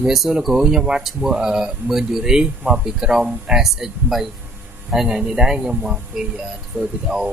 ជំរាបសួរលោកគ្រូខ្ញុំវត្តឈ្មោះមឿនយូរីមកពីក្រុម SX3 ហើយថ្ងៃនេះដែរខ្ញុំមកពីធ្វើវីដេអូ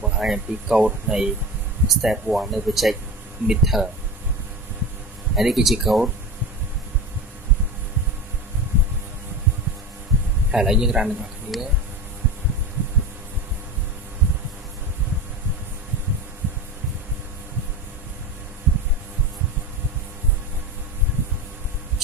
បង្ហាញអំពីកូដនៃ step 1នៅ project midterm ហើយនេះគឺជាកូដហើយឥឡូវយើងរ៉ានទាំងអស់គ្នា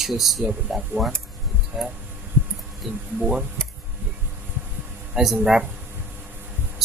choose your product 1 enter ទី9ហើយសម្រាប់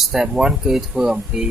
step 1គឺធ្វើអំពី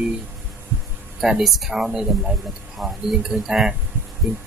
ការ discount នៃតម្លៃផលិតផលនេះយើងឃើញថា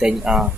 ទិញអស់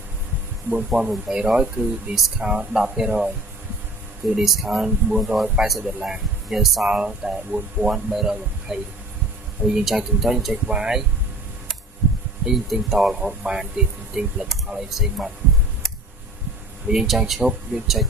4800 គឺ discount 10% គឺ discount 480 យើងសល់តែ 4320 ហើយយើងចង់ទិញតយើងចុច Y ហើយយើងទិញតរហូតបានទៀតទិញផលិតផលផ្សេងបានបើយើងចង់ឈប់យើងចុច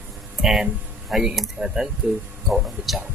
N ហើយយើង enter ទៅគឺកូដនឹងបញ្ចប់